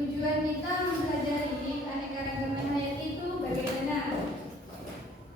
Tujuan kita mempelajari keanekaragaman hayati itu bagaimana?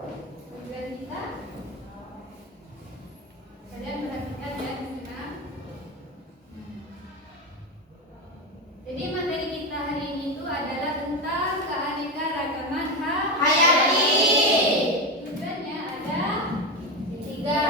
Tujuan kita, kalian perhatikan ya di sana. Jadi materi kita hari ini itu adalah tentang keanekaragaman hayati. Tujuannya ada tiga.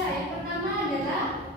Yang pertama adalah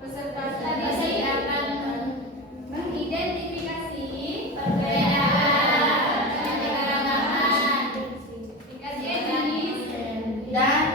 peserta tadi akan mengidentifikasi perbedaan keanekaragaman tingkat jenis dan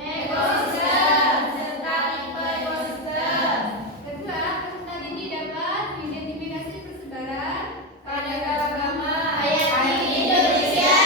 ekosistem serta tipe ekosistem. Kedua, peserta didik dapat mengidentifikasi persebaran keanekaragaman hayati di Indonesia.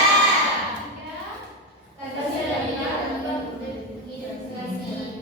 Tiga,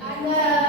ada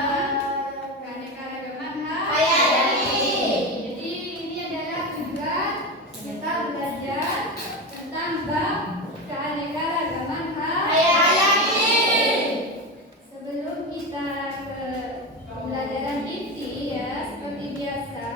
keanekaragaman hayati. Jadi ini adalah tujuan kita belajar tentang bab keanekaragaman hayati. Sebelum kita ke pembelajaran inti ya, seperti biasa,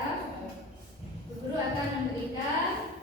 guru akan memberikan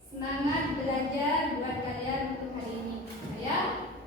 semangat belajar buat kalian untuk hari ini.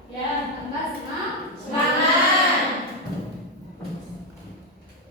Ya, tambah semangat.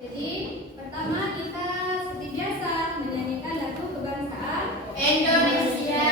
Jadi pertama kita seperti biasa menyanyikan lagu kebangsaan Indonesia.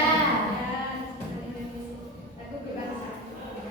Lagu kebangsaan.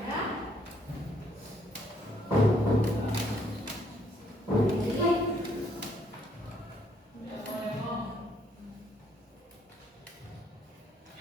Ya.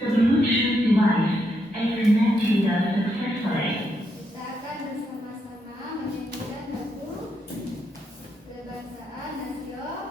The Bluetooth device is connected successfully. Kita akan bersama-sama menyanyikan lagu kebangsaan nasional.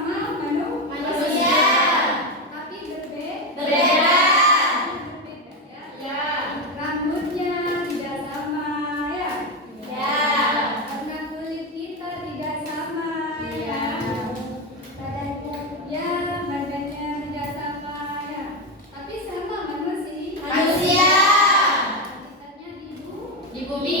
Di bumi.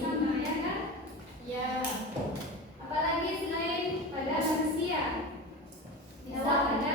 Sama ya kan? Ya. Apalagi selain pada manusia? Bisa pada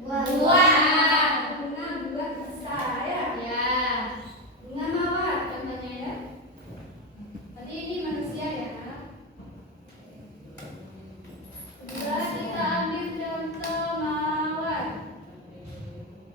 Buah. bunga buah besar ya. Ya. Bunga mawar contohnya ya. Berarti ini manusia ya. Kedua kita ambil contoh mawar.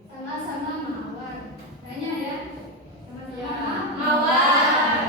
Sama-sama mawar. Tanya ya. Sama-sama Ya. mawar.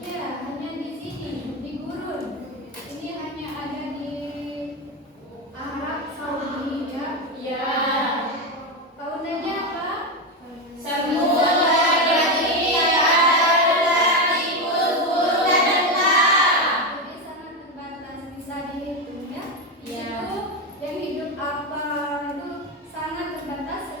bisa dihitung ya. Ya. Itu yang hidup apa itu sangat terbatas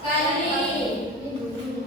Sekali. Ini dulu.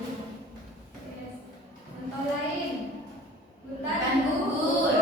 Yes. Contoh lain. Bukan gugur.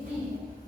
Ini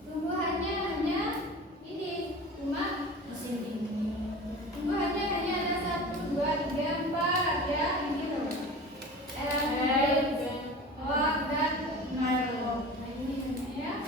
tumbuhannya hanya ini cuma Mesin ini. tumbuhannya hanya ada 1, 2, 3, 4 ya ini loh. Hoak dan Marlo. Nah ini ya.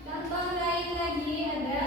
Contoh lain lagi ada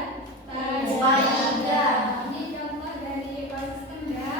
Taiga. Ini contoh dari ekosistem ya.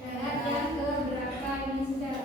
Darat yang keberapa ini sudah.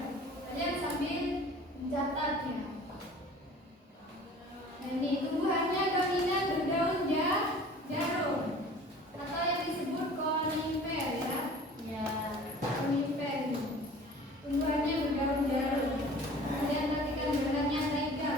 Kalian sambil mencatatnya. Nah, ini tumbuhannya dominan berdaun jarum atau yang disebut konifer ya. Ya. Konifer ini. Tumbuhannya berdaun jarum. Kalian perhatikan daratnya taiga.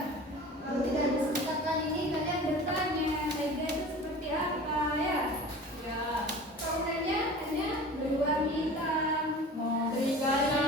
Kalau tidak disebutkan ini kalian bertanya taiga itu seperti apa ya? Ya. Bangunannya hanya berwarna hitam. Serigala.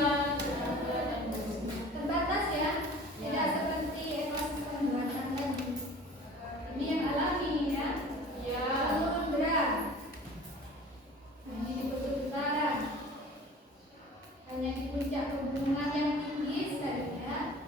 Terbatas ya, tidak seperti ekosistem buatan tadi. Ini yang alami ya. Ya. Tundra. Nah, ini di kutub utara. Hanya di puncak pegunungan yang tinggi saja.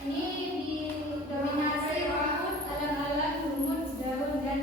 Ini didominasi rumput, alam-alam, lumut, daun dan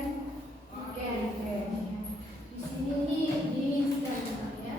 ikan. Di sini ini dingin sekali ya.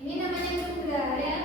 Ini namanya tundra ya.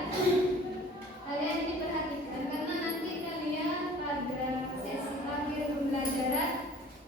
Kalian ini perhatikan karena nanti kalian pada sesi akhir pembelajaran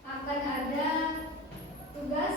akan ada tugas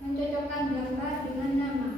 mencocokkan gambar dengan nama.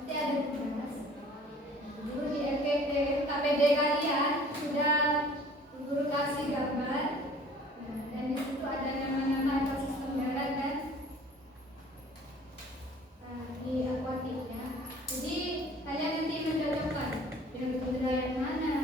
Nanti ada tugas. Dulu di KPD kalian sudah guru kasih gambar. Nah, dan di situ ada nama-nama ekosistem darat dan di akuatiknya. Jadi kalian nanti mencocokkan yang tundra yang mana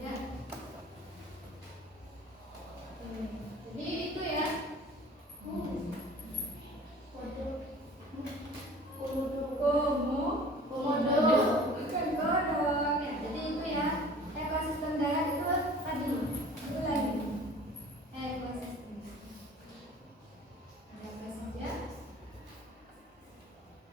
ya. Jadi itu ya. Komodo. Bukan kodok ya. Jadi itu ya. Ekosistem darat itu tadi. Itu lagi. Ekosistem. Ada apa saja?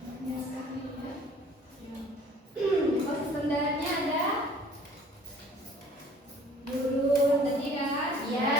Banyak sekali ya. Ekosistem daratnya ada burung tadi kan? Ya.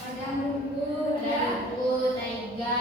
Ada buku ya. Buku Taiga.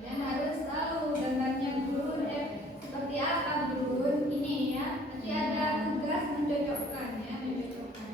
Dan harus tahu gambarnya burung seperti apa burung ini ya. Nanti ada tugas mencocokkan ya, mencocokkan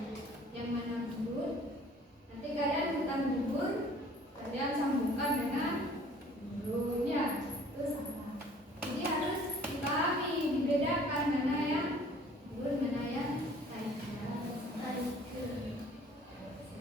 yang mana burung. Nanti kalian tentang burung, kalian sambungkan dengan burungnya. Itu sama. Jadi harus dipahami, dibedakan mana yang burung, mana yang taiga.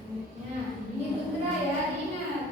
Selanjutnya, ini tundra ya, ingat.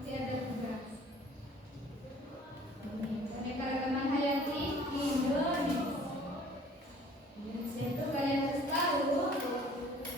Masih ada tugas. Keanekaragaman hayati Indonesia. Indonesia itu kalian harus tahu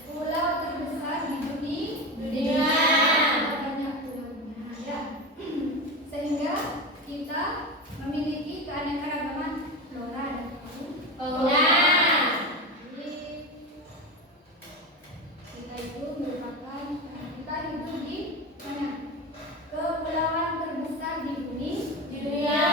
pulau terbesar di dunia. Banyak pulaunya ya. Sehingga kita memiliki keanekaragaman flora dan fauna. Jadi kita itu merupakan kita hidup di mana? Kepulauan terbesar di dunia.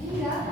Sehingga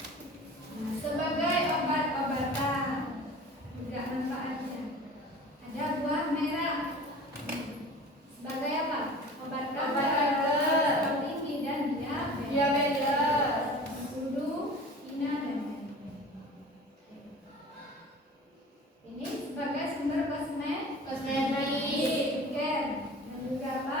kosmetik, skincare, dan juga apa?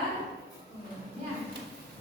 Ya,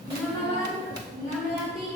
bunga melati,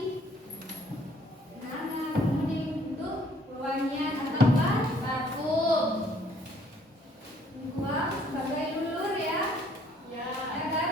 anak-anak, kemudian untuk pewangian atau apa? parfum, Uang sebagai lulur ya, ya, ya kan?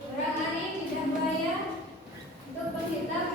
Barang-barang lidah buaya untuk penghitam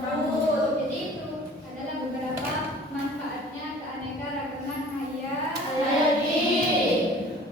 rambut. Jadi itu adalah beberapa manfaatnya keanekaragaman hayati.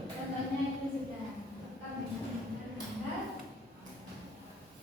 Contohnya itu sudah lengkap dengan benar-benar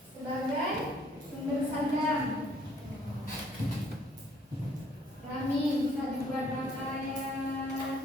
sebagai sumber sandang. Kami bisa dibuat pakaian.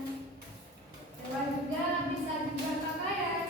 Hewan juga bisa dibuat pakaian.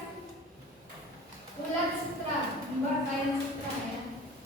Ulat sutra membuat kain sutra ya.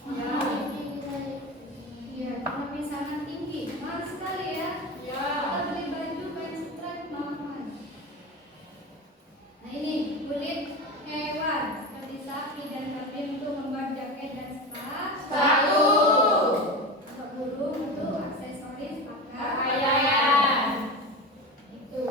ya, Iya, tapi sangat tinggi, mahal sekali ya. ya, Kita beli baju kain sutra itu mahal. Nah ini kulit hewan seperti sapi dan kambing untuk membuat jaket dan sepatu, Untuk burung untuk aksesoris pakaian, Itu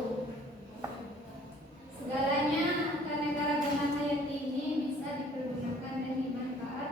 segalanya keanekaragaman hayati ini bisa dipergunakan dan dimanfaatkan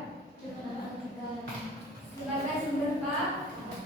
sebagai sumber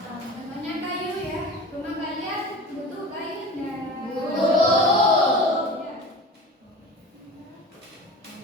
contohnya kayu ya. Rumah kalian butuh kayu enggak? butuh, Ya.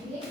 Baik.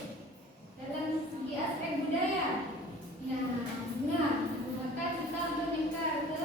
Dalam segi aspek budaya, ya bunga maka kita menikah ke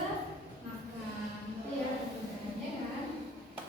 makam, ya budayanya kan.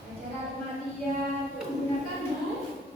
Acara kematian menggunakan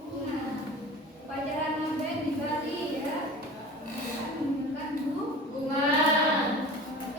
bunga. Upacara ngaben di Bali ya, menggunakan bunga,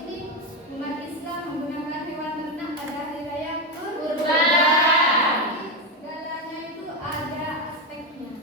Ini umat Islam menggunakan hewan ternak pada hari raya kurban, Segalanya itu ada aspeknya.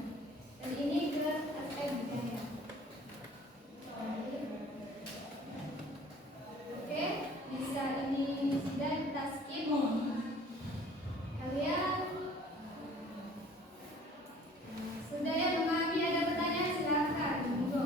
Dan ini ke aspek budaya. Oke, bisa ini sudah kita skip. Kalian sudah ya memahami, ada pertanyaan silakan. Monggo.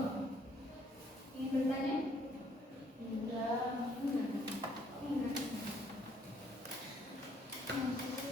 Ingin bertanya?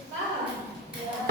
Paham? Kalau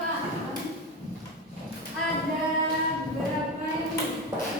paham, ada beberapa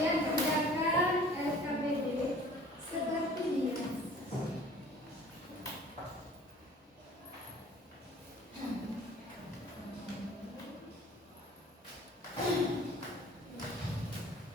yang kerjakan LKPD seperti dia.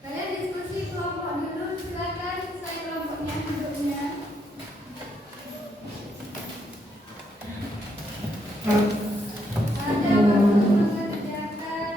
Kalian diskusi kelompok dulu, silakan. Saya kelompoknya duduknya. Ada waktu mengerjakan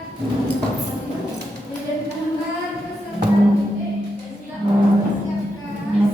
bidang gambar beserta titik dan silakan persiapkan.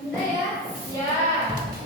Sudah ya? ya,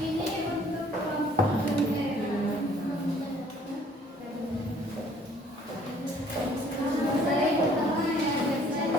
Ini untuk kelompok bendera. Saya pertama ya, saya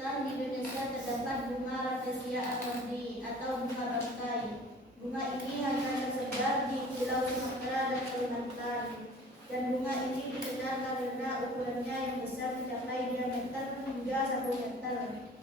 Utang di Indonesia terdapat bunga Rafflesia almondii atau bunga bangkai. Bunga ini hanya tersebar di Pulau Sumatera dan Kalimantan. Dan bunga ini dikenal karena ukurannya yang besar mencapai diameter hingga 1 meter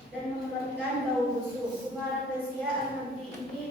dan mengeluarkan bau busuk. Bunga Rafflesia almondii ini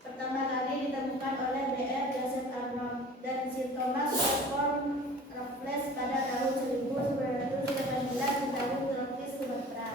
pertama kali ditemukan oleh Dr. Joseph Arnold dan Sir Thomas Walpole Raffles pada tahun 1918 di Teluk Tropis Sumatera.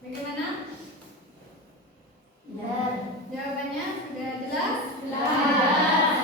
Bagaimana? Dan Jawabannya sudah jelas? Jelas.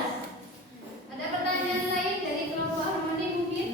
Ada pertanyaan lain dari kelompok harmoni mungkin?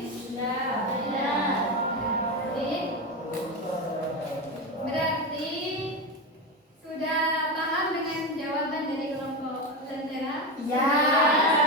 Berarti sudah paham dengan jawaban dari kelompok Lentera? Ya.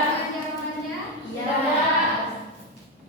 Dengan jawabannya? Ya.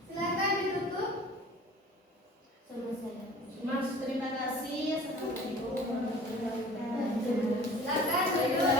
Silakan ditutup. Mas, terima kasih. Assalamualaikum warahmatullahi wabarakatuh. Silakan duduk.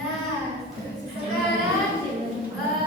Nah, sekarang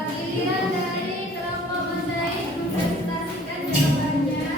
giliran dari kelompok mozaik mempresentasikan jawabannya.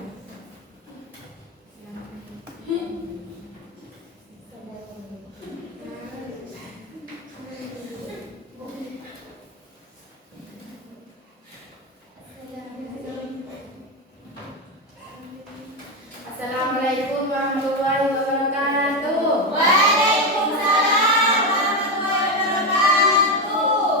Assalamualaikum warahmatullahi wabarakatuh. Waalaikumsalam warahmatullahi wabarakatuh.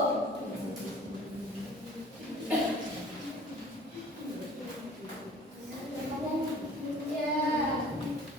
Ya,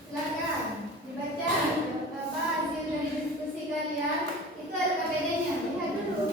silakan dibaca apa hasil dari diskusi kalian. Itu ada KBD-nya, lihat dulu.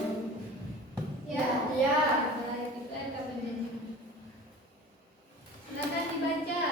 Ya, Ya. itu ada KBD-nya. Silakan dibaca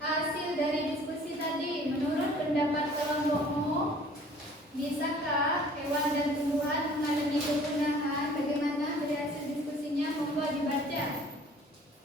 hasil dari diskusi tadi. Menurut pendapat kelompokmu, bisakah hewan dan tumbuhan mengalami kepunahan? Bagaimana dari hasil diskusinya? Monggo dibaca.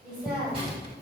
Bisa.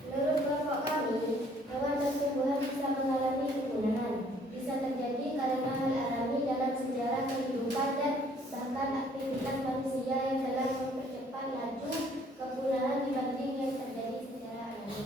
Menurut kelompok kami, hewan dan tumbuhan bisa mengalami kepunahan. Bisa terjadi karena hal alami dalam sejarah kehidupan dan bahkan aktivitas manusia yang telah mempercepat laju kepunahan dibanding yang terjadi secara alami.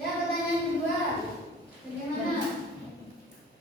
Ya, pertanyaan kedua. Bagaimana?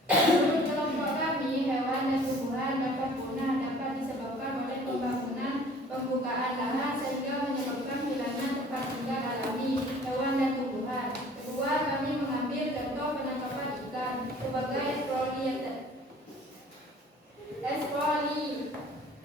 Menurut kelompok kami, hewan dan tumbuhan dapat punah dapat disebabkan oleh pembangunan pembukaan lahan sehingga menyebabkan hilangnya tempat tinggal alami hewan dan tumbuhan. Kedua, kami mengambil contoh penangkapan ikan sebagai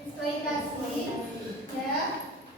Eksploitasi. Ya.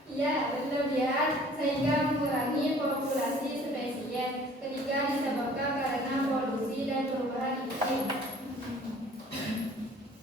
ya berlebihan sehingga mengurangi populasi spesies. Ketiga, disebabkan karena polusi dan perubahan iklim.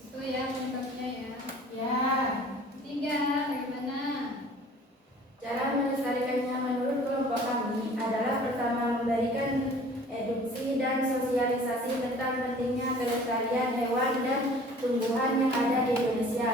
Itu ya lengkapnya ya. Ya. Tiga, bagaimana? Cara melestarikannya menurut kelompok kami adalah pertama memberikan edukasi dan sosialisasi tentang pentingnya kelestarian hewan dan tumbuhan yang ada di Indonesia.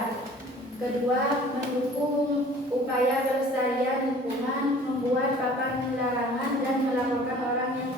Kedua, mendukung upaya pelestarian lingkungan, membuat papan larangan dan melaporkan orang yang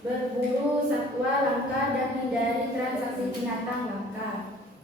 berburu satwa langka dan hindari transaksi binatang langka.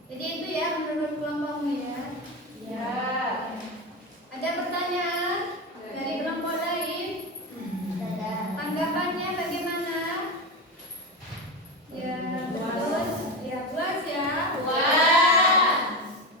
Jadi itu ya menurut kelompokmu ya. Ya. Ada pertanyaan dari kelompok lain? Tanggapannya bagaimana? Ya, bagus. Ya, puas ya.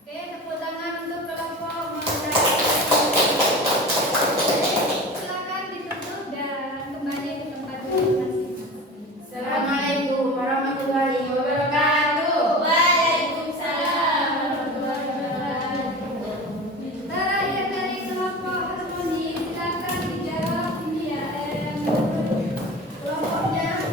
Oke, tepuk tangan untuk kelompok mozaik. Silakan ditutup dan kembali ke tempat duduk masing-masing. Assalamualaikum warahmatullahi wabarakatuh. Waalaikumsalam warahmatullahi wabarakatuh. Terakhir dari kelompok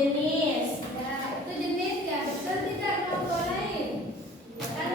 Jenis. Ya, itu jenis ya. Betul tidak kelompok lain? Kan?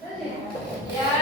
Betul ya? Ya.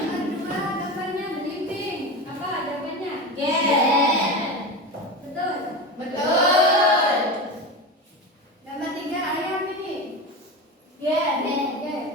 Nomor 2 gambarnya belimbing. Apa jawabannya? Gen. Betul. Betul. Gambar 3 ayam ini. Gen. Gen.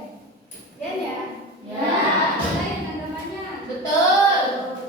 Gen ya? Ya. Lain gambarnya. Betul.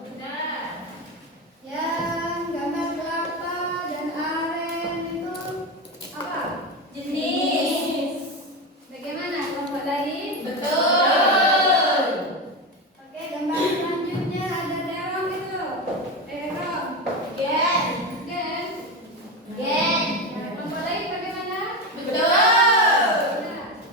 Benar. Yang gambar kelapa dan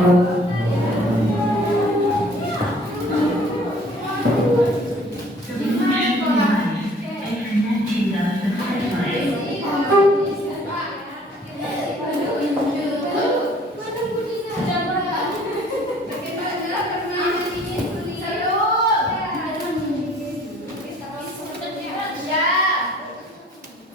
Orang